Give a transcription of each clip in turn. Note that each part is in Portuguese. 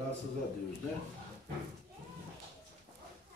Graças a Deus, né?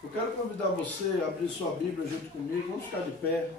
Eu quero convidar você a abrir sua Bíblia junto comigo. Vamos ficar de pé.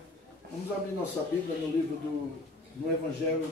Vamos abrir nossa Bíblia no livro no Evangelho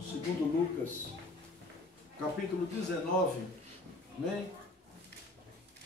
segundo Lucas, capítulo 19, amém?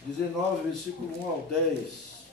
19, versículo 1 ao 10.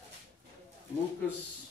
Lucas,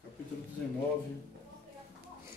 capítulo 19,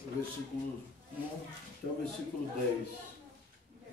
versículo 1 até o versículo 10.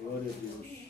Glória a Deus.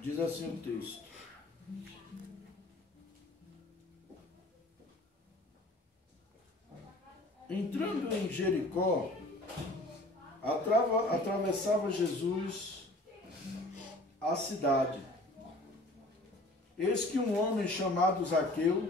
Diz assim o texto: entrando em Jericó, atravessava Jesus a cidade. Eis que um homem chamado Zaqueu,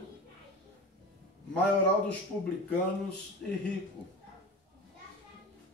maioral dos publicanos e rico,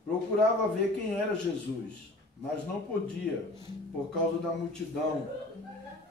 procurava ver quem era Jesus, mas não podia, por causa da multidão,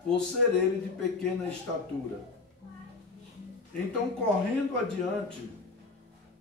por ser ele de pequena estatura. Então, correndo adiante,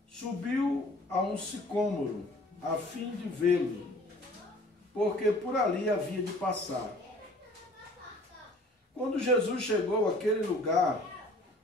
subiu a um sicômoro, a fim de vê-lo, porque por ali havia de passar. Quando Jesus chegou àquele lugar,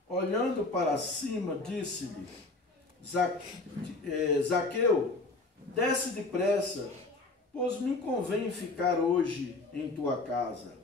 olhando para cima, disse-lhe: Zaqueu, desce depressa, pois me convém ficar hoje em tua casa.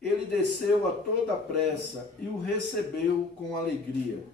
Ele desceu a toda pressa e o recebeu com alegria.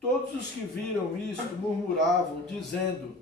Todos os que viram isto murmuravam, dizendo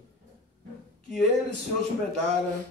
que ele se hospedara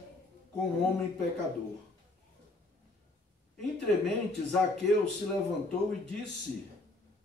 com um homem pecador. Entremente, Zaqueu se levantou e disse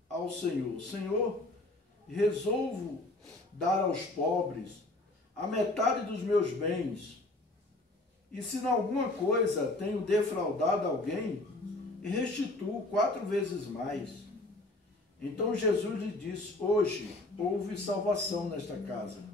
ao Senhor: Senhor, resolvo dar aos pobres a metade dos meus bens, e se em alguma coisa tenho defraudado alguém, restituo 4 vezes mais. Então Jesus lhe disse: hoje houve salvação nesta casa,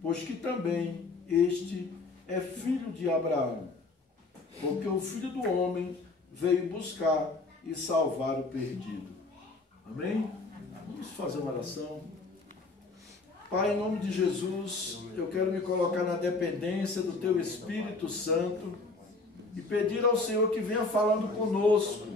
pois que também este é filho de Abraão, porque o Filho do Homem veio buscar e salvar o perdido. Amém? Vamos fazer uma oração. Pai, em nome de Jesus, eu quero me colocar na dependência do Teu Espírito Santo e pedir ao Senhor que venha falando conosco,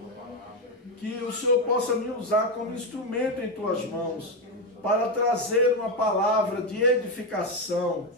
que o Senhor possa me usar como instrumento em Tuas mãos para trazer uma palavra de edificação,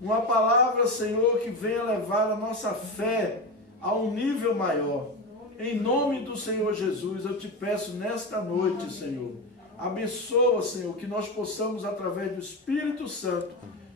uma palavra, Senhor, que venha levar a nossa fé a um nível maior. Em nome do Senhor Jesus, eu te peço nesta noite, Senhor, abençoa, Senhor, que nós possamos, através do Espírito Santo,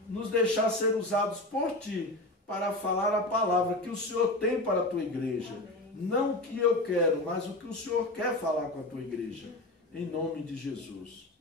nos deixar ser usados por Ti para falar a palavra que o Senhor tem para a Tua igreja. Não o que eu quero, mas o que o Senhor quer falar com a Tua igreja. Em nome de Jesus.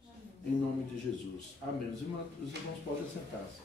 Em nome de Jesus. Amém. Os irmãos podem sentar-se.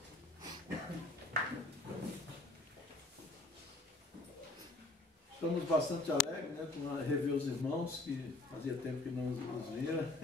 Estamos bastante alegres, né, com rever os irmãos, que fazia tempo que não os via.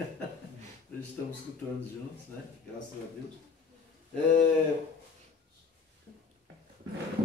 Eles estão escutando juntos, né? Graças a Deus.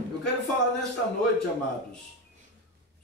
Eu quero falar nesta noite, amados,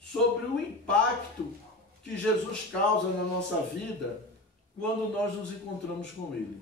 sobre o impacto que Jesus causa na nossa vida quando nós nos encontramos com Ele.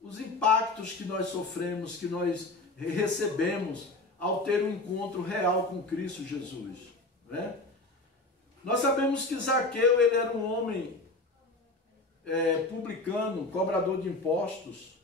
Os impactos que nós sofremos, que nós recebemos ao ter um encontro real com Cristo Jesus. Né? Nós sabemos que Zaqueu, ele era um homem publicano, cobrador de impostos.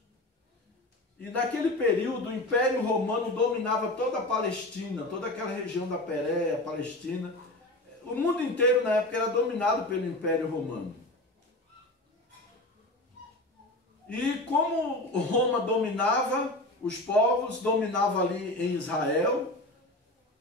E naquele período o Império Romano dominava toda a Palestina, toda aquela região da Pérea, Palestina. O mundo inteiro na época era dominado pelo Império Romano. E como Roma dominava os povos, dominava ali em Israel,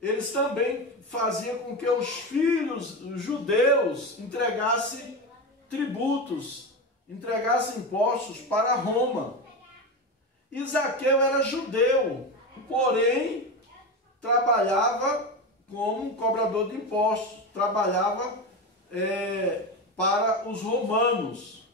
eles também faziam com que os filhos, os judeus, entregassem tributos, entregassem impostos para Roma. E Zaqueu era judeu, porém trabalhava como um cobrador de impostos, trabalhava para os romanos.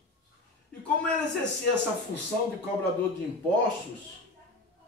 E como ele exercia essa função de cobrador de impostos,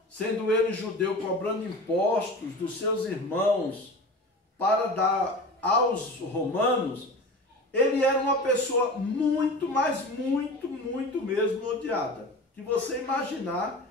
sendo ele judeu cobrando impostos dos seus irmãos para dar aos romanos, ele era uma pessoa muito, mas muito, muito mesmo odiada. Que você imaginar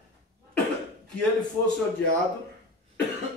que ele fosse odiado,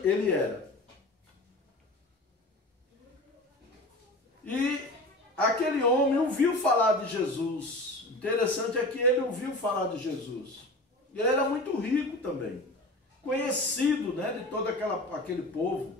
ele era. E aquele homem ouviu falar de Jesus. Interessante é que ele ouviu falar de Jesus. Ele era muito rico também, conhecido, né, de todo aquele povo.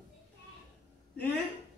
E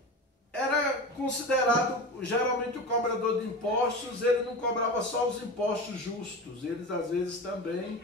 era considerado, geralmente o cobrador de impostos, ele não cobrava só os impostos justos, eles às vezes também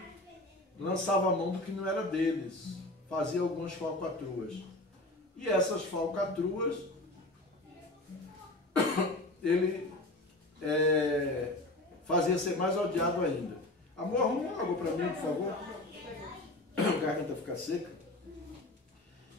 lançavam a mão do que não era deles, fazia algumas falcatruas. E essas falcatruas, ele fazia ser mais odiado ainda. Amor, arruma uma água para mim, por favor. A garganta fica seca.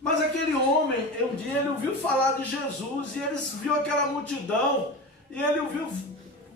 Mas aquele homem, um dia ele ouviu falar de Jesus e ele viu aquela multidão e ele ouviu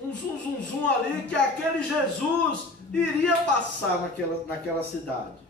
um zum ali que aquele Jesus iria passar naquela cidade.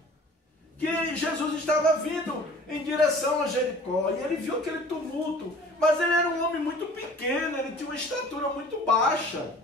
Que Jesus estava vindo em direção a Jericó e ele viu aquele tumulto, mas ele era um homem muito pequeno, ele tinha uma estatura muito baixa.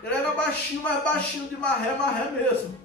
Ele era baixinho, mas baixinho de marré mesmo.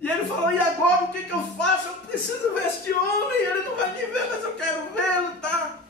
E ele falou, e agora o que eu faço? Eu preciso ver este homem, ele não vai me ver, mas eu quero vê-lo, tá?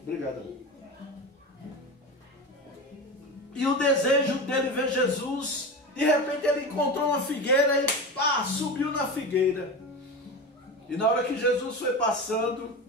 Obrigado. E o desejo dele ver Jesus, de repente ele encontrou uma figueira e pá, subiu na figueira. E na hora que Jesus foi passando,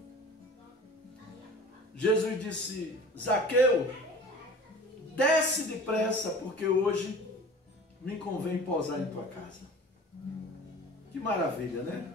Jesus disse, Zaqueu, desce depressa, porque hoje me convém pousar em tua casa. Que maravilha, né?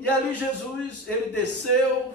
E ali Jesus, ele desceu,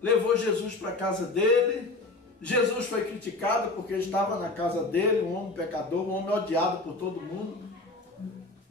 levou Jesus para a casa dele. Jesus foi criticado porque estava na casa dele, um homem pecador, um homem odiado por todo mundo.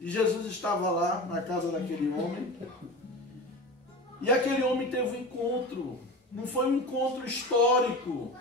E Jesus estava lá na casa daquele homem. E aquele homem teve um encontro. Não foi um encontro histórico.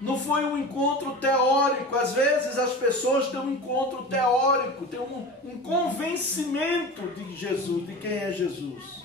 Não foi um encontro teórico. Às vezes as pessoas têm um encontro teórico, têm um convencimento de Jesus, de quem é Jesus.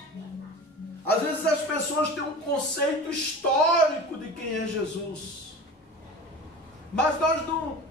Às vezes as pessoas têm um conceito histórico de quem é Jesus. Mas nós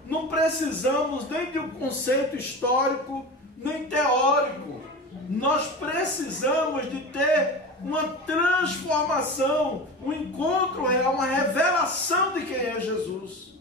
não precisamos nem de um conceito histórico, nem teórico. Nós precisamos de ter uma transformação, um encontro real, uma revelação de quem é Jesus.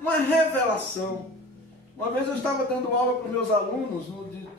Uma revelação. Uma vez eu estava dando aula para os meus alunos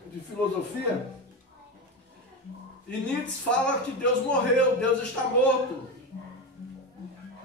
de filosofia, e Nietzsche fala que Deus morreu, Deus está morto.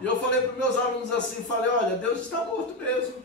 E eu falei para os meus alunos assim, falei, olha, Deus está morto mesmo.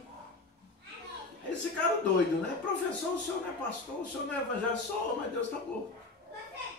Esse cara doido, né? Professor, o senhor não é pastor, o senhor não é evangélico, sou, mas Deus está morto.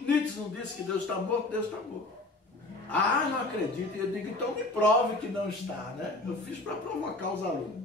Nietzsche não disse que Deus está morto, Deus está morto. Ah, não acredito. Eu digo, então me prove que não está, né? Eu fiz para provocar os alunos.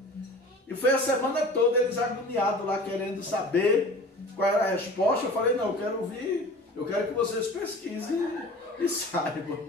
E foi a semana toda eles agoniados lá, querendo saber qual era a resposta. Eu falei, não, eu quero ouvir, eu quero que vocês pesquisem e saibam.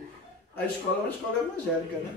A escola é uma escola evangélica, né?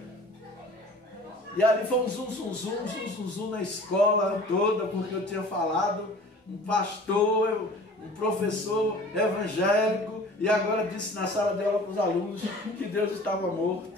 E ali foi um zum na escola toda, porque eu tinha falado, um pastor, um professor evangélico, e agora disse na sala de aula para os alunos que Deus estava morto.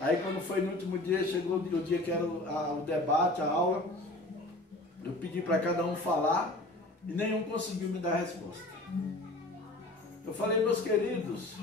Aí quando foi no último dia, chegou o dia que era o debate, a aula, eu pedi para cada um falar, e nenhum conseguiu me dar a resposta. Eu falei, meus queridos,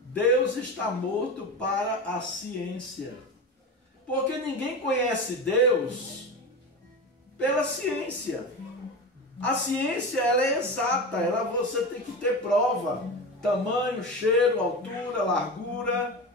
Deus está morto para a ciência. Porque ninguém conhece Deus pela ciência. A ciência, ela é exata, você tem que ter prova. Tamanho, cheiro, altura, largura.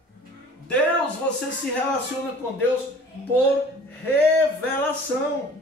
Deus, você se relaciona com Deus por revelação.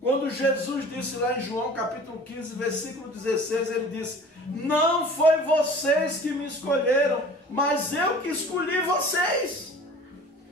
Quando Jesus disse lá em João capítulo 15, versículo 16, ele disse, não foi vocês que me escolheram, mas eu que escolhi vocês.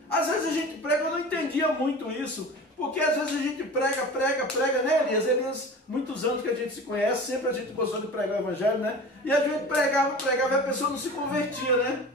Às vezes a gente prega, eu não entendia muito isso, porque às vezes a gente prega, né, Elias? Elias, muitos anos que a gente se conhece, sempre a gente gostou de pregar o evangelho, né? E a gente pregava e a pessoa não se convertia, né?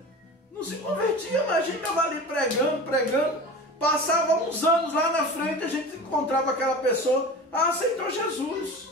Não se convertia, mas a gente estava ali pregando. Passava uns anos lá na frente, a gente encontrava aquela pessoa, aceitou Jesus.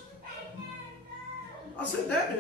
A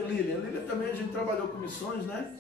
Lília também a gente trabalhou com missões, né?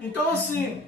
Então, assim,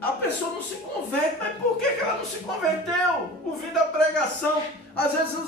a pessoa não se converte, mas por que ela não se converteu? Ouvindo a pregação, às vezes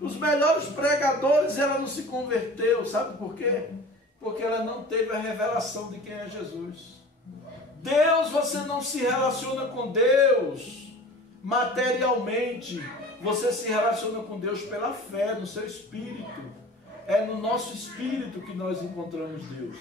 os melhores pregadores, ela não se converteu, sabe por quê? Porque ela não teve a revelação de quem é Jesus. Deus, você não se relaciona com Deus materialmente, você se relaciona com Deus pela fé, no seu espírito. É no nosso espírito que nós encontramos Deus.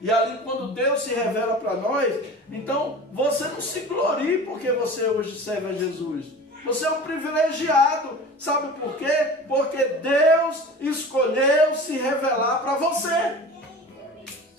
E ali, quando Deus se revela para nós, então você não se glorie porque você hoje serve a Jesus. Você é um privilegiado. Sabe por quê? Porque Deus escolheu se revelar para você.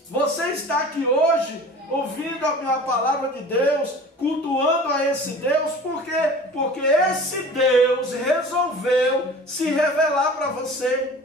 Você está aqui hoje ouvindo a palavra de Deus, cultuando a esse Deus, por quê? Porque esse Deus resolveu se revelar para você.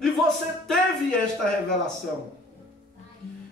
E você teve esta revelação.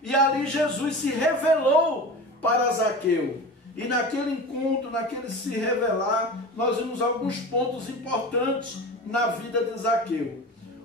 E ali Jesus se revelou para Zaqueu. E naquele encontro, naquele se revelar, nós vimos alguns pontos importantes na vida de Zaqueu.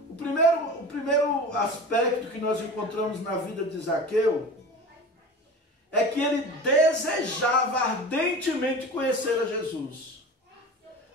O primeiro aspecto que nós encontramos na vida de Zaqueu é que ele desejava ardentemente conhecer a Jesus.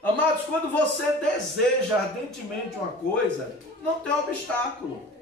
Amados, quando você deseja ardentemente uma coisa, não tem obstáculo.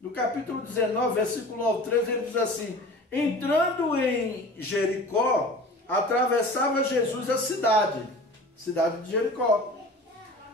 No capítulo 19, versículo 1 ao 13, ele diz assim: entrando em Jericó, atravessava Jesus a cidade de Jericó.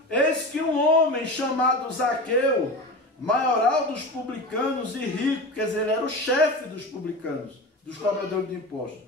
Eis que um homem chamado Zaqueu, maioral dos publicanos e rico, quer dizer, ele era o chefe dos publicanos, dos cobradores de impostos,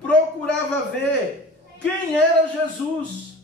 procurava ver quem era Jesus,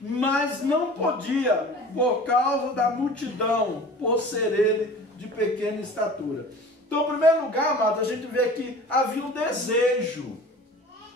mas não podia, por causa da multidão, por ser ele de pequena estatura. Então, em primeiro lugar, amado, a gente vê que havia um desejo.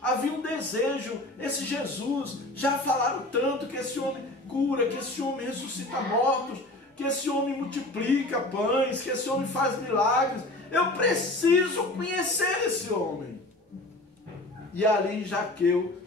Havia um desejo. Esse Jesus, já falaram tanto que esse homem cura, que esse homem ressuscita mortos, que esse homem multiplica pães, que esse homem faz milagres. Eu preciso conhecer esse homem. E ali Zaqueu,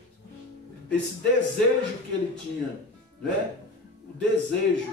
esse desejo que ele tinha, né? O desejo.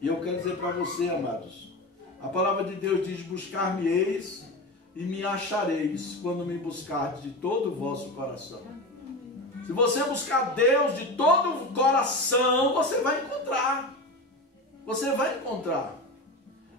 E eu quero dizer para você, amados, a palavra de Deus diz: buscar-me-eis e me achareis, quando me buscardes de todo o vosso coração. Se você buscar Deus de todo o coração, você vai encontrar. Você vai encontrar.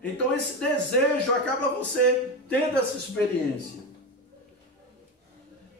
Então esse desejo acaba você tendo essa experiência.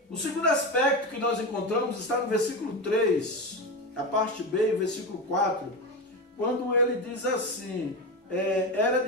O segundo aspecto que nós encontramos está no versículo 3, a parte B, versículo 4, quando ele diz assim: ele era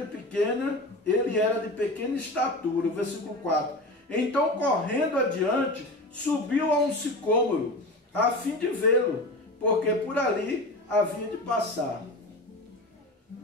de pequena estatura, o versículo 4. Então, correndo adiante, subiu a um sicômoro, a fim de vê-lo, porque por ali havia de passar.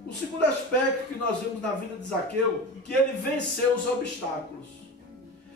O segundo aspecto que nós vemos na vida de Zaqueu, que ele venceu os obstáculos.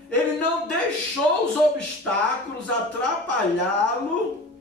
Ele não deixou os obstáculos atrapalhá-lo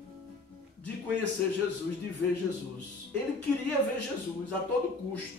de conhecer Jesus, de ver Jesus. Ele queria ver Jesus a todo custo.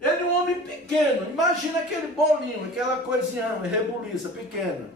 Ele é um homem pequeno. Imagina aquele bolinho, aquela coisinha rebuliça pequena.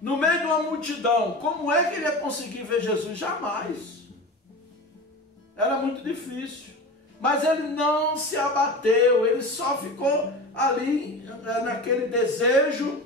No meio de uma multidão, como é que ele ia conseguir ver Jesus? Jamais. Era muito difícil. Mas ele não se abateu, ele só ficou ali naquele desejo.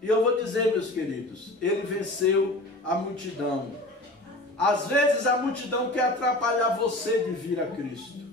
E eu vou dizer, meus queridos, ele venceu a multidão. Às vezes a multidão quer atrapalhar você de vir a Cristo.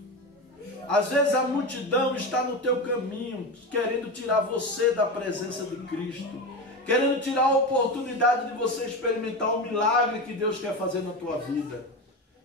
Às vezes a multidão está no teu caminho, querendo tirar você da presença de Cristo, querendo tirar a oportunidade de você experimentar o milagre que Deus quer fazer na tua vida.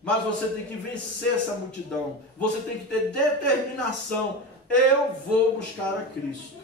Mas você tem que vencer essa multidão, você tem que ter determinação. Eu vou buscar a Cristo,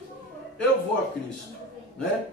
eu vou a Cristo, né?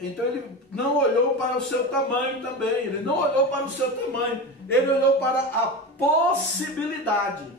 Então ele não olhou para o seu tamanho também, ele não olhou para o seu tamanho, ele olhou para a possibilidade.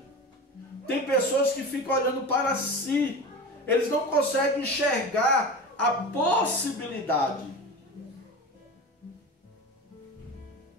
Tem pessoas que ficam olhando para si, eles não conseguem enxergar a possibilidade.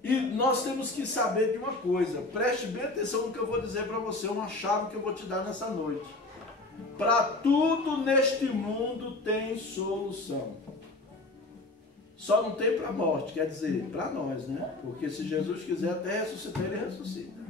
E nós temos que saber de uma coisa, preste bem atenção no que eu vou dizer para você, uma chave que eu vou te dar nessa noite. Para tudo neste mundo tem solução. Só não tem para a morte, quer dizer, para nós, né? Porque se Jesus quiser até ressuscitar, ele ressuscita.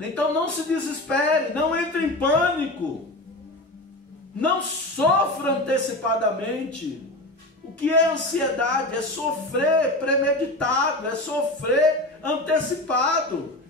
Então não se desespere, não entre em pânico, não sofra antecipadamente. O que é ansiedade? É sofrer premeditado, é sofrer antecipado.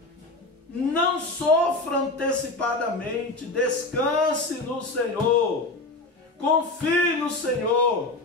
Não sofra antecipadamente, descanse no Senhor, confie no Senhor.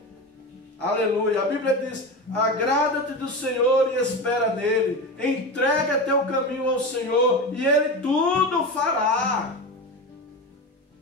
Aleluia. A Bíblia diz: agrada-te do Senhor e espera nele. Entrega teu caminho ao Senhor e Ele tudo fará.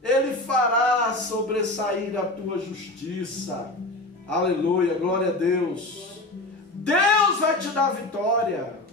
Ele fará sobressair a tua justiça. Aleluia, glória a Deus. Deus vai te dar vitória.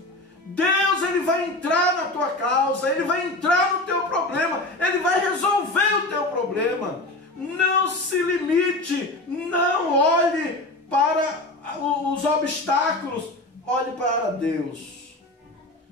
Deus, Ele vai entrar na tua causa, Ele vai entrar no teu problema, Ele vai resolver o teu problema. Não se limite, não olhe para os obstáculos, olhe para Deus.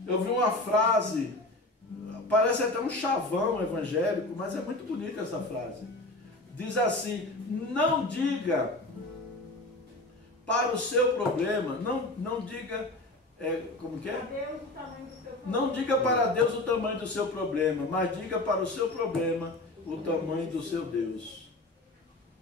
Eu vi uma frase, parece até um chavão evangélico, mas é muito bonita essa frase. Diz assim: não diga para o seu problema, não diga, como que é? Não diga para Deus o tamanho do seu problema, mas diga para o seu problema o tamanho do seu Deus.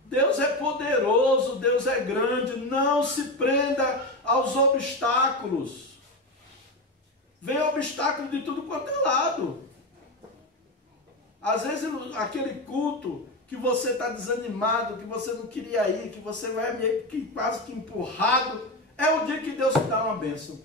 Deus é poderoso, Deus é grande, não se prenda aos obstáculos. Vem obstáculo de tudo quanto é lado. Às vezes aquele culto que você está desanimado, que você não queria ir, que você vai meio que quase que empurrado, é o dia que Deus te dá uma bênção.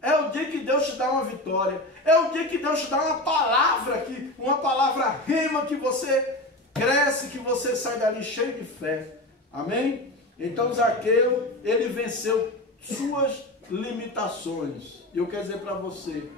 É o dia que Deus te dá uma vitória. É o dia que Deus te dá uma palavra aqui, uma palavra rema que você cresce, que você sai dali cheio de fé. Amém? Então Zaqueu, ele venceu suas limitações. Eu quero dizer para você,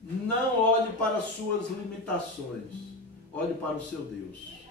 não olhe para as suas limitações, olhe para o seu Deus.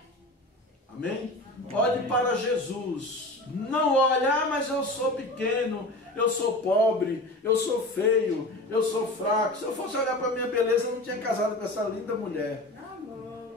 Amém? Olhe para Jesus. Não olhe, mas eu sou pequeno, eu sou pobre, eu sou feio, eu sou fraco. Se eu fosse olhar para a minha beleza, eu não tinha casado com essa linda mulher.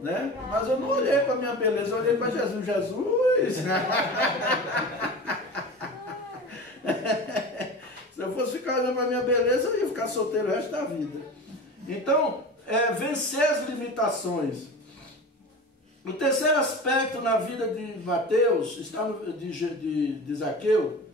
Né? Mas eu não olhei para a minha beleza, eu olhei para Jesus. Jesus! Se eu fosse ficar olhando para a minha beleza, eu ia ficar solteiro o resto da vida. Então, vencer as limitações. O terceiro aspecto na vida de Mateus, de Zaqueu,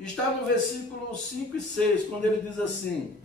está no versículo 5 e 6, quando ele diz assim: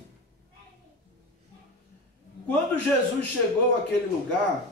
quando Jesus chegou àquele lugar,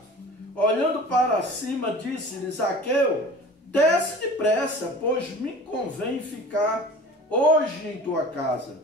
olhando para cima, disse-lhe: Zaqueu, desce depressa, pois me convém ficar hoje em tua casa.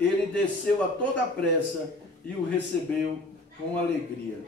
Ele desceu a toda pressa e o recebeu com alegria.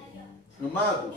Amados,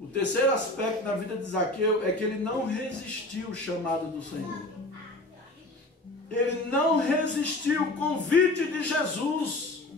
o terceiro aspecto na vida de Zaqueu é que ele não resistiu ao chamado do Senhor. Ele não resistiu ao convite de Jesus.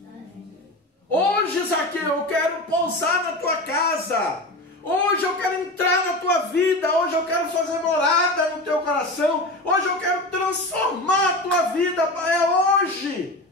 Hoje, Zaqueu, eu quero pousar na tua casa. Hoje eu quero entrar na tua vida. Hoje eu quero fazer morada no teu coração. Hoje eu quero transformar a tua vida. É hoje.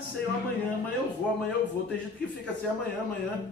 Senhor, amanhã eu vou. Tem gente que fica assim, amanhã,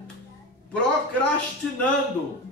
procrastinando.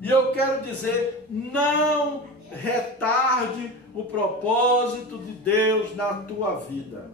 E eu quero dizer, não retarde o propósito de Deus na tua vida.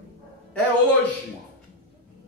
É hoje.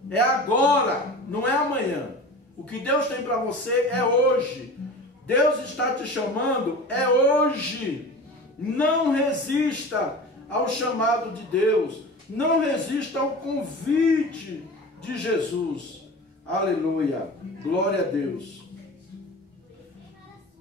É agora, não é amanhã. O que Deus tem para você é hoje. Deus está te chamando, é hoje. Não resista ao chamado de Deus. Não resista ao convite de Jesus. Aleluia. Glória a Deus.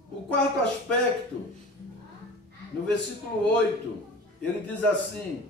O quarto aspecto, no versículo 8, ele diz assim: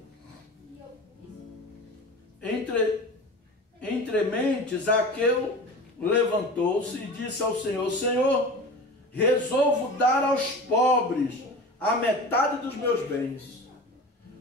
Entremente, Zaqueu levantou-se e disse ao Senhor: Senhor, resolvo dar aos pobres a metade dos meus bens.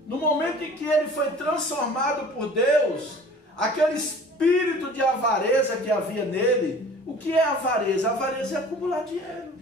No momento em que ele foi transformado por Deus, aquele espírito de avareza que havia nele, o que é avareza? Avareza é acumular dinheiro.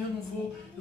Eu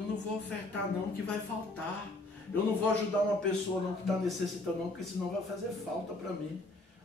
não vou ofertar não, que vai faltar. Eu não vou ajudar uma pessoa não que está necessitando não, porque senão vai fazer falta para mim.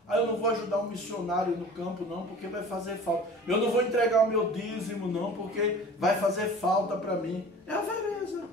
Eu não vou ajudar um missionário no campo não, porque vai fazer falta. Eu não vou entregar o meu dízimo não, porque vai fazer falta para mim. É avareza.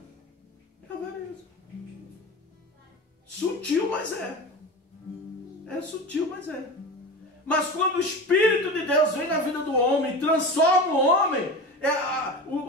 É avareza. Sutil, mas é. É sutil, mas é. Mas quando o Espírito de Deus vem na vida do homem, transforma o homem,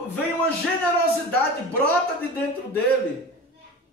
vem uma generosidade, brota de dentro dele.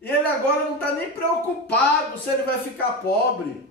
E ele agora não está nem preocupado se ele vai ficar pobre.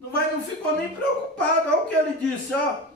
Não ficou nem preocupado. Olha o que ele disse, ó.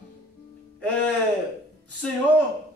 Senhor,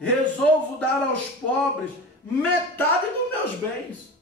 resolvo dar aos pobres metade dos meus bens.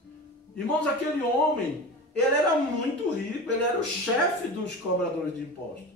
Irmãos, aquele homem, ele era muito rico, ele era o chefe dos cobradores de impostos.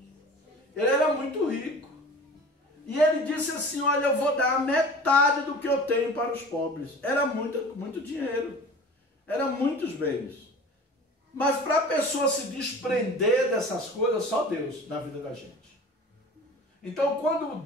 Ele era muito rico. E ele disse assim, olha, eu vou dar metade do que eu tenho para os pobres. Era muito dinheiro. Eram muitos bens. Mas para a pessoa se desprender dessas coisas, só Deus na vida da gente. Então, quando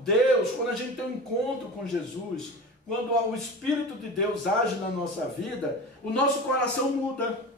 a gente tem um encontro com Jesus, quando o Espírito de Deus age na nossa vida, o nosso coração muda.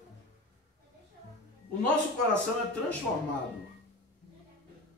O nosso coração é transformado.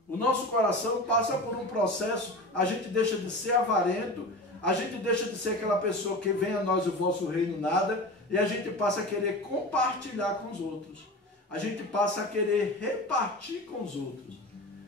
O nosso coração passa por um processo, a gente deixa de ser avarento, a gente deixa de ser aquela pessoa que vem a nós o vosso reino nada, e a gente passa a querer compartilhar com os outros. A gente passa a querer repartir com os outros.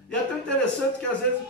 E é tão interessante que às vezes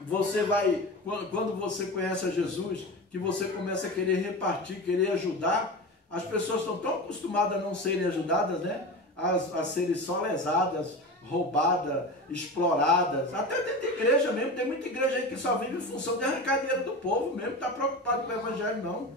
você vai, quando você conhece a Jesus, que você começa a querer repartir, querer ajudar, as pessoas estão tão acostumadas a não serem ajudadas, né? A serem só lesadas, roubadas, exploradas. Até dentro da igreja mesmo, tem muita igreja aí que só vive em função de arrancar dinheiro do povo mesmo, está preocupado com o evangelho não.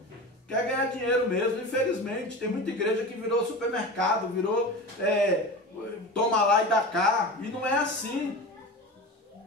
Quer ganhar dinheiro mesmo, infelizmente. Tem muita igreja que virou supermercado, virou toma lá e dá cá. E não é assim.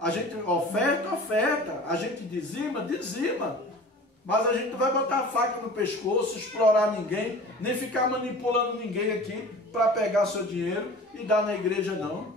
A gente oferta, a gente dizima. Mas a gente não vai botar a faca no pescoço, explorar ninguém, nem ficar manipulando ninguém aqui para pegar seu dinheiro e dar na igreja, não.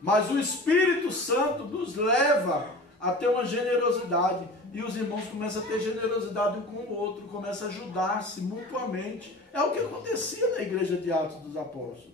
Mas o Espírito Santo nos leva a ter uma generosidade. E os irmãos começam a ter generosidade um com o outro, começam a ajudar-se mutuamente. É o que acontecia na igreja de Atos dos Apóstolos.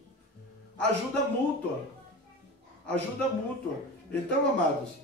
Ajuda mútua. Ajuda mútua. Então, amados,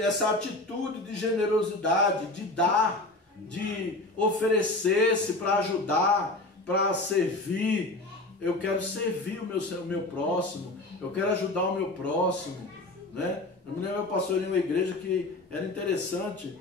essa atitude de generosidade, de dar, de oferecer-se para ajudar, para servir. Eu quero servir o meu próximo, eu quero ajudar o meu próximo, né? Eu me lembro, eu pastorei em uma igreja que era interessante,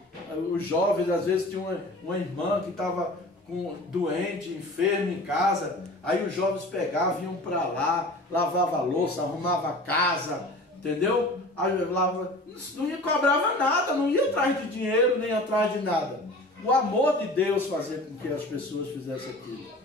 os jovens, às vezes, tinham uma irmã que estava doente, enferma em casa, aí os jovens pegavam, iam para lá, lavavam a louça, arrumavam a casa, entendeu? Aí não cobrava nada, não ia atrás de dinheiro, nem atrás de nada. O amor de Deus fazia com que as pessoas fizessem aquilo.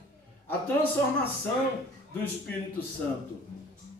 A transformação do Espírito Santo,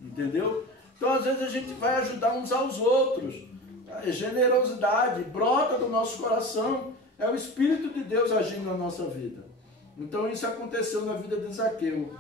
entendeu? Então, às vezes, a gente vai ajudar uns aos outros. A generosidade brota do nosso coração. É o Espírito de Deus agindo na nossa vida. Então, isso aconteceu na vida de Zaqueu.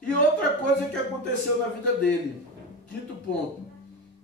E outra coisa que aconteceu na vida dele. Quinto ponto.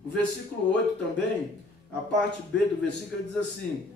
O versículo 8 também, a parte B do versículo, diz assim: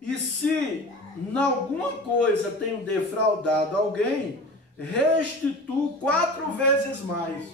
e se em alguma coisa tenho defraudado alguém, restituo 4 vezes mais.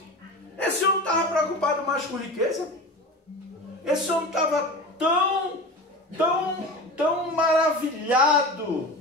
Esse homem estava preocupado mais com riqueza? Esse homem estava tão maravilhado,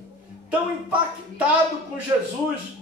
tão impactado com Jesus,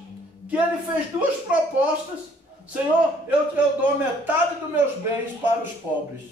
que ele fez 2 propostas. Senhor, eu dou metade dos meus bens para os pobres.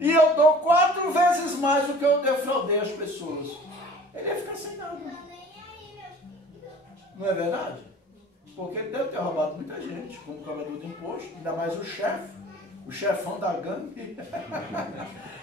E eu dou 4 vezes mais do que eu defraudei as pessoas. Ele ia ficar sem nada. Não é verdade? Porque ele deve ter roubado muita gente, como cobrador de imposto, ainda mais o chefe, o chefão da gangue.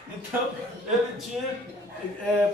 Então, ele tinha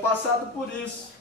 passado por isso.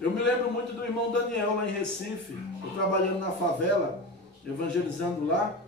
Eu me lembro muito do irmão Daniel lá em Recife, eu trabalhando na favela, evangelizando lá,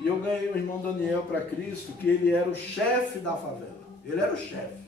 e eu ganhei o irmão Daniel para Cristo, que ele era o chefe da favela. Ele era o chefe.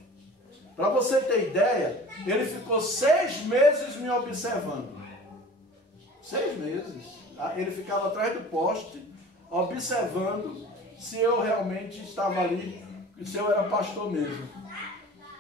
Para você ter ideia, ele ficou 6 meses me observando. 6 meses. Ele ficava atrás do poste, observando se eu realmente estava ali, se eu era pastor mesmo.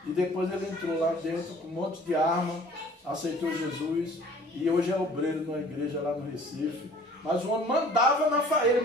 E depois ele entrou lá dentro com um monte de arma, aceitou Jesus, e hoje é obreiro numa igreja lá no Recife. Mas o homem mandava na família,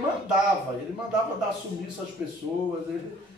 ele mandava dar sumiço às pessoas,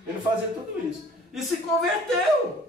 ele fazia tudo isso. E se converteu.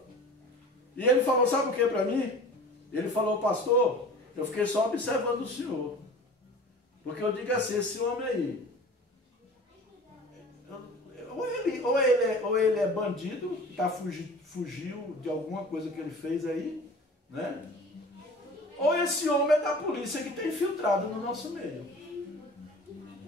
E ele falou, sabe o que para mim? Ele falou, pastor, Eu fiquei só observando o senhor. Porque eu digo assim, esse homem aí, ou ele é bandido, fugiu de alguma coisa que ele fez aí, né? Ou esse homem é da polícia que está infiltrado no nosso meio.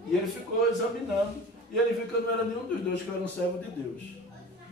E ele ficou examinando, e ele viu que eu não era nenhum dos dois, que eu era um servo de Deus,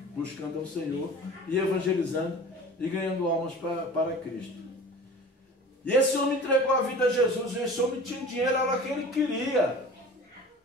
buscando ao Senhor, e evangelizando, e ganhando almas para Cristo. E esse homem entregou a vida a Jesus, e esse homem tinha dinheiro, era o que ele queria.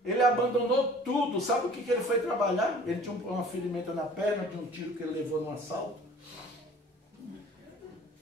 Ele abandonou tudo. Sabe o que ele foi trabalhar? Ele tinha uma ferimento na perna, de um tiro que ele levou num assalto.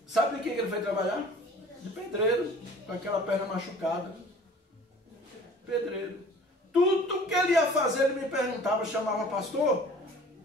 Sabe o que ele foi trabalhar? De pedreiro, com aquela perna machucada. Pedreiro. Tudo que ele ia fazer, ele me perguntava, chamava pastor,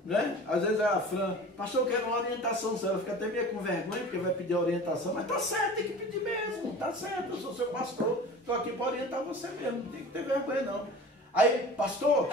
né? Às vezes a Fran, pastor, eu quero uma orientação, ela fica até meio com vergonha, porque vai pedir orientação, mas tá certo, tem que pedir mesmo, tá certo, eu sou seu pastor, estou aqui para orientar você mesmo, não tem que ter vergonha não. Aí, pastor,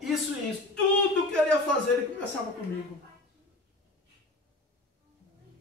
isso e isso, tudo que ele ia fazer, ele conversava comigo.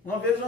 Uma vez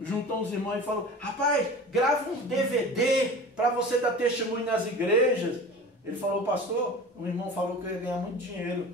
juntou uns irmãos e falou, rapaz, grava um DVD para você dar testemunho nas igrejas. Ele falou, pastor, um irmão falou que eu ia ganhar muito dinheiro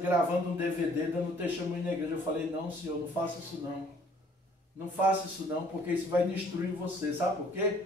gravando um DVD, dando testemunho na igreja. Eu falei, não, senhor, não faça isso não. Não faça isso não, porque isso vai destruir você. Sabe por quê?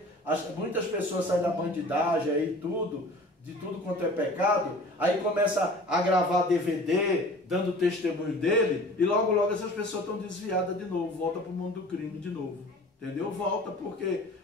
Muitas pessoas saem da bandidagem aí, de tudo quanto é pecado, aí começa a gravar DVD, dando testemunho dele, e logo, logo essas pessoas estão desviadas de novo, volta para o mundo do crime de novo. Entendeu? Volta, porque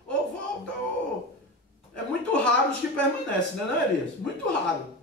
é muito raro os que permanecem, né, não é, Elias? Muito raro.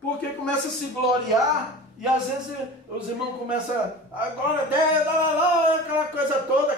Porque começa a se gloriar, e às vezes os irmãos começam agora aquela coisa toda,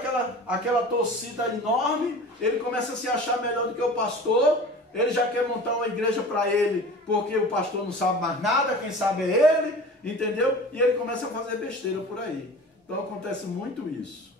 aquela torcida enorme, ele começa a se achar melhor do que o pastor, ele já quer montar uma igreja para ele, porque o pastor não sabe mais nada, quem sabe é ele, entendeu? E ele começa a fazer besteira por aí. Então acontece muito isso,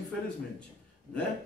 infelizmente, né?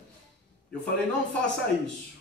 Eu falei, não faça isso.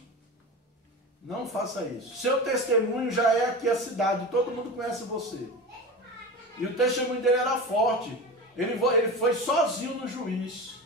Não faça isso. Seu testemunho já é aqui a cidade, todo mundo conhece você. E o testemunho dele era forte. Ele foi sozinho no juiz.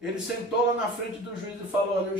Ele sentou lá na frente do juiz e falou, olha,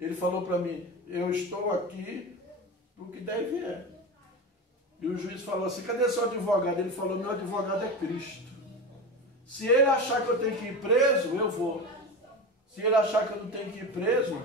ele falou para mim, eu estou aqui porque deve é. E o juiz falou assim, cadê seu advogado? Ele falou, meu advogado é Cristo. Se ele achar que eu tenho que ir preso, eu vou. Se ele achar que eu não tenho que ir preso,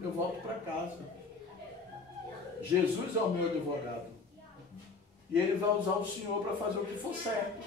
eu volto para casa. Jesus é o meu advogado. E ele vai usar o senhor para fazer o que for certo.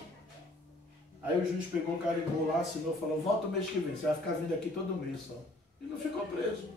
Aí o juiz pegou o carimbou lá, assinou, falou, volta o mês que vem, você vai ficar vindo aqui todo mês só. E não ficou preso.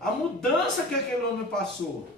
A mudança que aquele homem passou.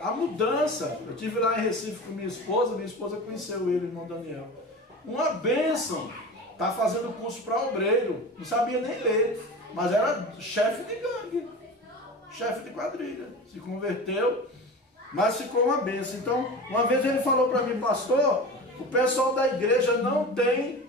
A mudança. Eu estive lá em Recife com minha esposa conheceu ele, irmão Daniel. Uma bênção. Está fazendo curso para obreiro. Não sabia nem ler. Mas era chefe de gangue. Chefe de quadrilha. Se converteu, mas ficou uma bênção. Então, uma vez ele falou para mim, pastor, o pessoal da igreja não tem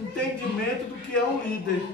entendimento do que é um líder.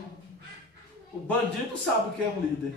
O bandido sabe o que é um líder.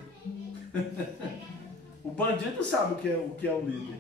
O bandido sabe o que é um líder.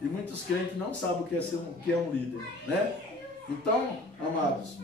E muitos crentes não sabem o que é um líder, né? Então, amados,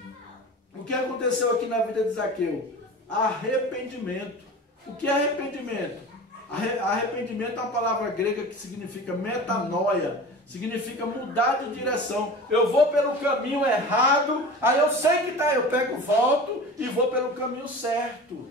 o que aconteceu aqui na vida de Zaqueu? Arrependimento. O que é arrependimento? Arrependimento é uma palavra grega que significa metanoia, significa mudar de direção. Eu vou pelo caminho errado, aí eu sei que tá, eu pego, volto e vou pelo caminho certo.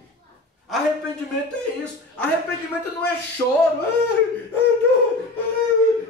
Arrependimento é isso. Arrependimento não é choro.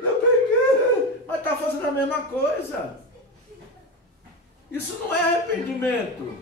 Eu peguei, mas está fazendo a mesma coisa. Isso não é arrependimento.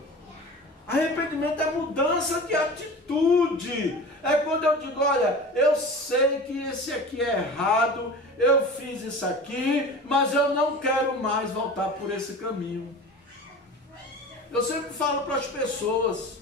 Arrependimento é mudança de atitude. É quando eu digo, olha, eu sei que esse aqui é errado, eu fiz isso aqui, mas eu não quero mais voltar por esse caminho. Eu sempre falo para as pessoas,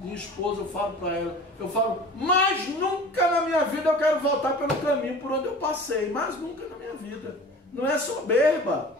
minha esposa, eu falo para ela, eu falo, mas nunca na minha vida eu quero voltar pelo caminho por onde eu passei, mas nunca na minha vida. Não é soberba,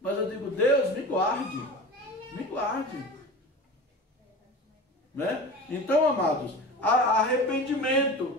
mas eu digo, Deus, me guarde, me guarde. Né? Então, amados, arrependimento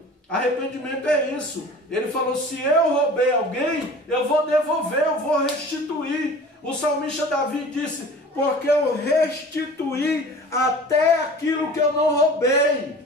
é isso. Ele falou, se eu roubei alguém, eu vou devolver, eu vou restituir. O salmista Davi disse, porque eu restituí até aquilo que eu não roubei,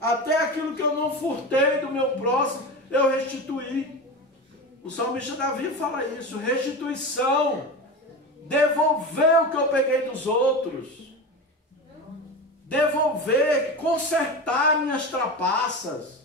até aquilo que eu não furtei do meu próximo, eu restituí. O salmista Davi fala isso, restituição, devolver o que eu peguei dos outros, devolver, consertar minhas trapaças,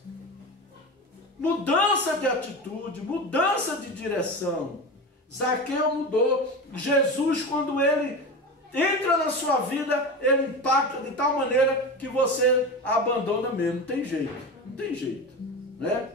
mudança de atitude, mudança de direção. Zaqueu mudou. Jesus, quando ele entra na sua vida, ele impacta de tal maneira que você abandona mesmo. Não tem jeito, não tem jeito, né?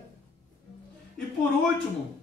E por último,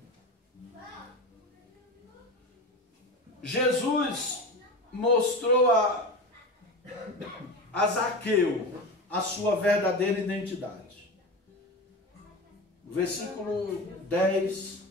Jesus mostrou a Zaqueu a sua verdadeira identidade. O versículo 10,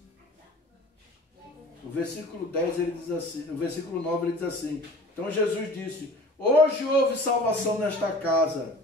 ele diz assim, no versículo 9 ele diz assim: então Jesus disse: hoje houve salvação nesta casa,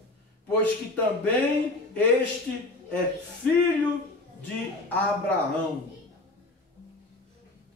pois que também este é filho de Abraão.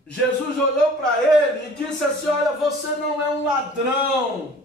Jesus olhou para ele e disse assim: olha, você não é um ladrão,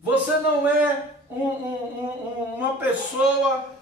você não é uma pessoa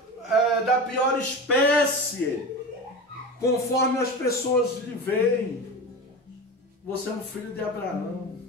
da pior espécie, conforme as pessoas lhe veem. Você é um filho de Abraão,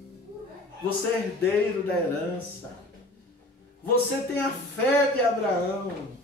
você é herdeiro da herança, você tem a fé de Abraão,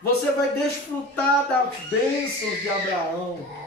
você vai desfrutar das bênçãos de Abraão.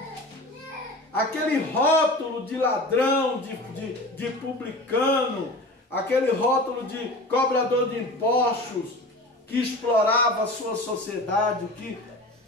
Aquele rótulo de ladrão, de publicano, aquele rótulo de cobrador de impostos, que explorava a sua sociedade, que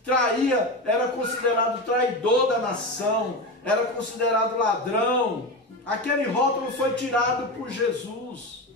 traía, era considerado traidor da nação, era considerado ladrão. Aquele rótulo foi tirado por Jesus.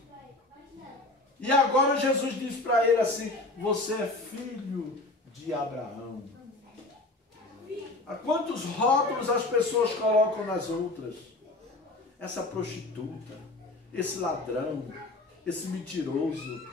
E agora Jesus diz para ele assim: você é filho de Abraão. A quantos rótulos as pessoas colocam nas outras? Essa prostituta, esse ladrão, esse mentiroso,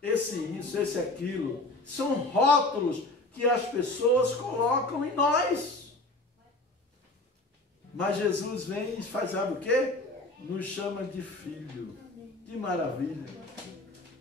esse isso, esse aquilo. São rótulos que as pessoas colocam em nós. Mas Jesus vem e faz, sabe o quê? Nos chama de filho. Que maravilha.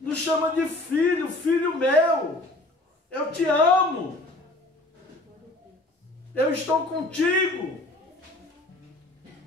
Nos chama de filho, filho meu. Eu te amo. Eu estou contigo.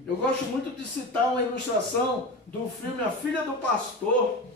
Eu gosto muito de citar uma ilustração do filme A Filha do Pastor,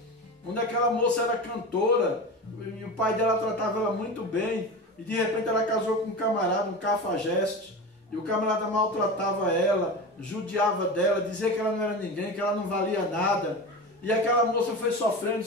onde aquela moça era cantora, e o pai dela tratava ela muito bem, e de repente ela casou com um camarada, um cafajeste, e o camarada maltratava ela, judiava dela, dizia que ela não era ninguém, que ela não valia nada, e aquela moça foi sofrendo,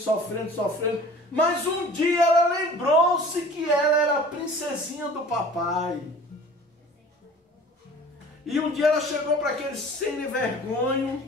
mas um dia ela lembrou-se que ela era a princesinha do papai. E um dia ela chegou para aquele sem vergonho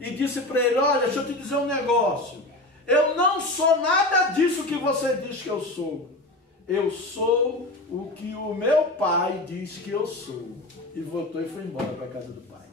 e disse para ele: olha, deixa eu te dizer um negócio. Eu não sou nada disso que você diz que eu sou. Eu sou o que o meu pai diz que eu sou. E voltou e foi embora para a casa do pai.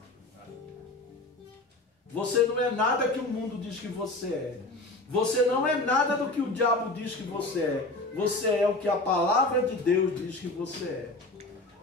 Você não é nada que o mundo diz que você é. Você não é nada do que o diabo diz que você é. Você é o que a palavra de Deus diz que você é.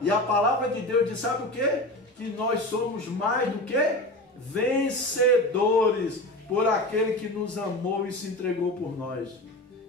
E a palavra de Deus diz, sabe o quê? Que nós somos mais do que vencedores por aquele que nos amou e se entregou por nós.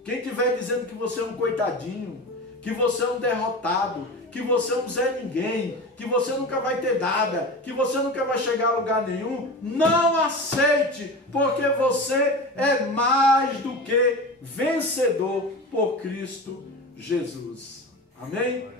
Quem estiver dizendo que você é um coitadinho, que você é um derrotado, que você é um Zé Ninguém, que você nunca vai ter nada, que você nunca vai chegar a lugar nenhum, não aceite, porque você é mais do que vencedor por Cristo Jesus. Amém?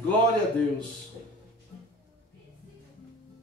Glória a Deus.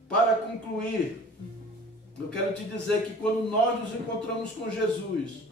Para concluir, eu quero te dizer que quando nós nos encontramos com Jesus,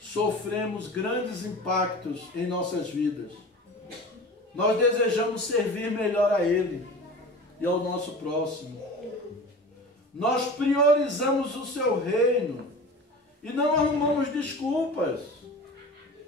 sofremos grandes impactos em nossas vidas. Nós desejamos servir melhor a Ele e ao nosso próximo. Nós priorizamos o seu reino e não arrumamos desculpas.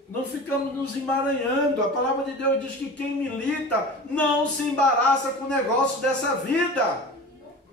Não ficamos nos emaranhando. A palavra de Deus diz que quem milita não se embaraça com o negócio dessa vida.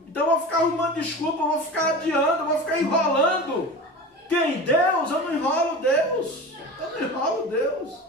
Então eu vou ficar arrumando desculpa, eu vou ficar adiando, eu vou ficar enrolando. Quem? Deus? Eu não enrolo Deus. Eu não enrolo Deus.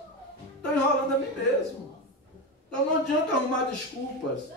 Estou enrolando a mim mesmo. Então não adianta arrumar desculpas.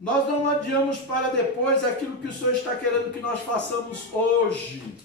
Nós não adiamos para depois aquilo que o Senhor está querendo que nós façamos hoje.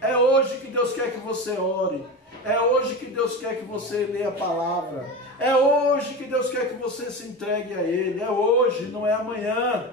É hoje que Deus quer que você ore. É hoje que Deus quer que você leia a palavra. É hoje que Deus quer que você se entregue a Ele. É hoje, não é amanhã.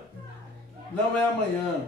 Não é amanhã.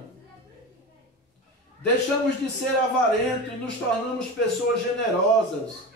Deixamos de ser avarentos e nos tornamos pessoas generosas,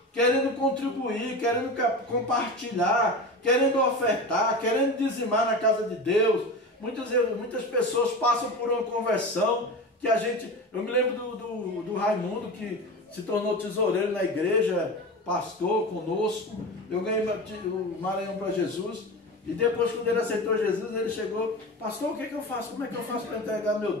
querendo contribuir, querendo compartilhar, querendo ofertar, querendo dizimar na casa de Deus. Muitas pessoas passam por uma conversão que a gente... Eu me lembro do Raimundo, que se tornou tesoureiro na igreja, pastor conosco. Eu ganhei o Maranhão para Jesus. E depois, quando ele aceitou Jesus, ele chegou: pastor, o que eu faço? Como é que eu faço para entregar meu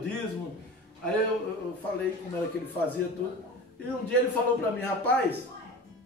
dízimo? Aí eu falei como era que ele fazia tudo. E um dia ele falou para mim: rapaz,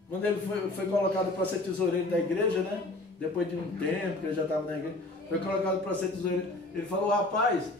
quando ele foi colocado para ser tesoureiro da igreja, né? Depois de um tempo que ele já estava na igreja, foi colocado para ser tesoureiro. Ele falou: rapaz,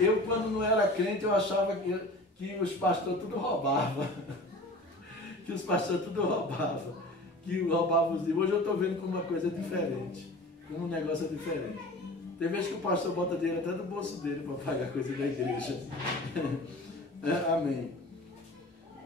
eu quando não era crente, eu achava que os pastores tudo roubavam. Que os pastores tudo roubavam. Que roubavam os dízimos. Hoje eu estou vendo como uma coisa diferente. Como um negócio é diferente. Tem vezes que o pastor bota dinheiro até no bolso dele para pagar coisa da igreja. Amém.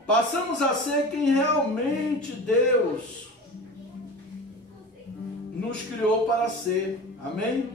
Passamos a ser quem realmente Deus nos criou para ser. Amém?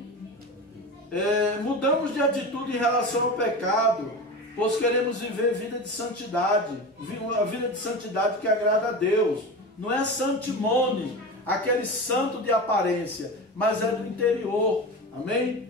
Mudamos de atitude em relação ao pecado, pois queremos viver vida de santidade. Uma vida de santidade que agrada a Deus. Não é santimone, aquele santo de aparência, mas é do interior. Amém?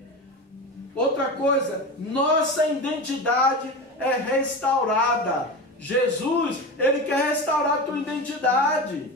Outra coisa, nossa identidade é restaurada. Jesus, Ele quer restaurar a tua identidade.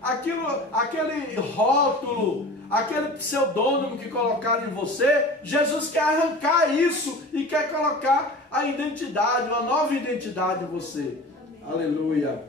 Aquele rótulo, aquele pseudônimo que colocaram em você, Jesus quer arrancar isso e quer colocar a identidade, uma nova identidade em você. Aleluia.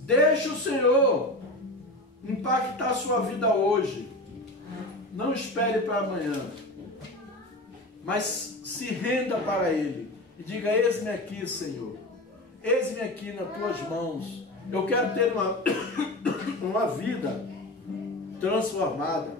Deixe o Senhor impactar a sua vida hoje. Não espere para amanhã, mas se renda para Ele e diga: eis-me aqui, Senhor, eis-me aqui nas tuas mãos. Eu quero ter uma vida transformada.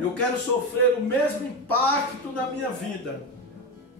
Eu quero sofrer o mesmo impacto na minha vida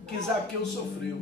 que Zaqueu sofreu.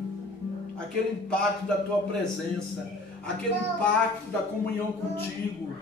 Aquele impacto da tua presença, aquele impacto da comunhão contigo,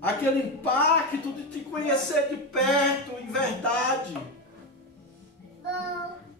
aquele impacto de te conhecer de perto, em verdade.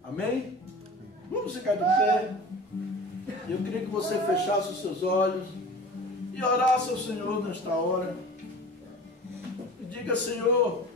Amém? Vamos ficar de pé. Eu queria que você fechasse os seus olhos e orasse ao Senhor nesta hora. E diga: Senhor,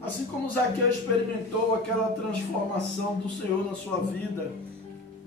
assim como Zaqueu experimentou aquela transformação do Senhor na sua vida,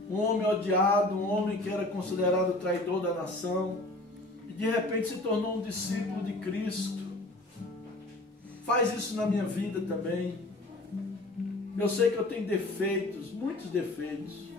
um homem odiado, um homem que era considerado traidor da nação, e de repente se tornou um discípulo de Cristo. Faz isso na minha vida também. Eu sei que eu tenho defeitos, muitos defeitos,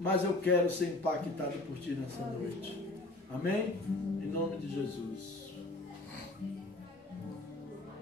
mas eu quero ser impactado por Ti nessa noite. Amém? Em nome de Jesus.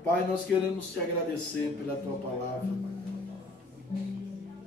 Pai, nós queremos Te agradecer pela Tua palavra.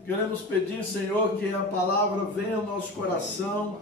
Queremos pedir, Senhor, que a palavra venha ao nosso coração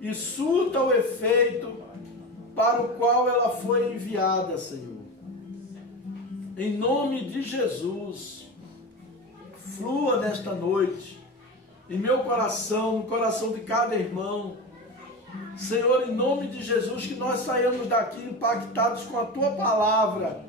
e surta o efeito para o qual ela foi enviada, Senhor. Em nome de Jesus, flua nesta noite, em meu coração, no coração de cada irmão. Senhor, em nome de Jesus, que nós saiamos daqui impactados com a Tua palavra.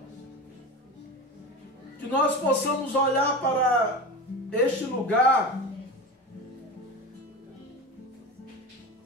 Que nós possamos olhar para este lugar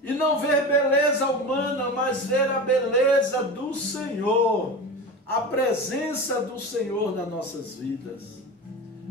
e não ver beleza humana, mas ver a beleza do Senhor, a presença do Senhor nas nossas vidas.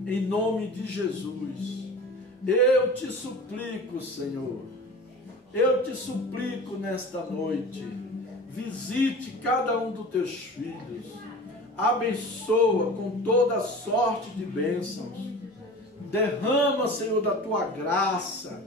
Em nome de Jesus, eu te suplico, Senhor, eu te suplico nesta noite, visite cada um dos teus filhos, abençoa com toda sorte de bênçãos, derrama, Senhor, da tua graça,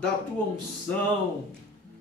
da tua unção,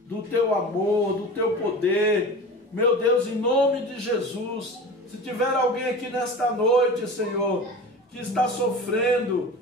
do teu amor, do teu poder. Meu Deus, em nome de Jesus, se tiver alguém aqui nesta noite, Senhor, que está sofrendo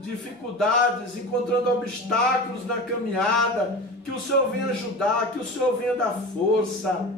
dificuldades, encontrando obstáculos na caminhada, que o Senhor venha ajudar, que o Senhor venha dar força.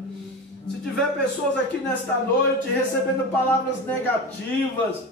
Se tiver pessoas aqui nesta noite recebendo palavras negativas,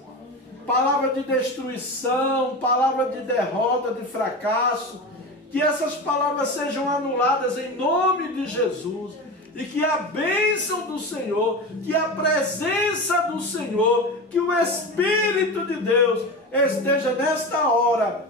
palavra de destruição, palavra de derrota, de fracasso, que essas palavras sejam anuladas em nome de Jesus, e que a bênção do Senhor, que a presença do Senhor, que o Espírito de Deus esteja nesta hora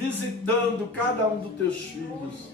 visitando cada um dos teus filhos.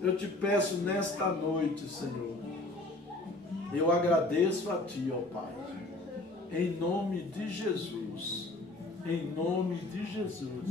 Eu te peço nesta noite, Senhor, eu agradeço a Ti, ó Pai, em nome de Jesus, em nome de Jesus,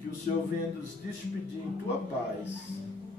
que o Senhor venha nos despedir em Tua paz,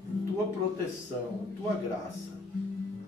em Tua proteção, em Tua graça,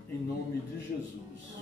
em nome de Jesus,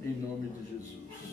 em nome de Jesus.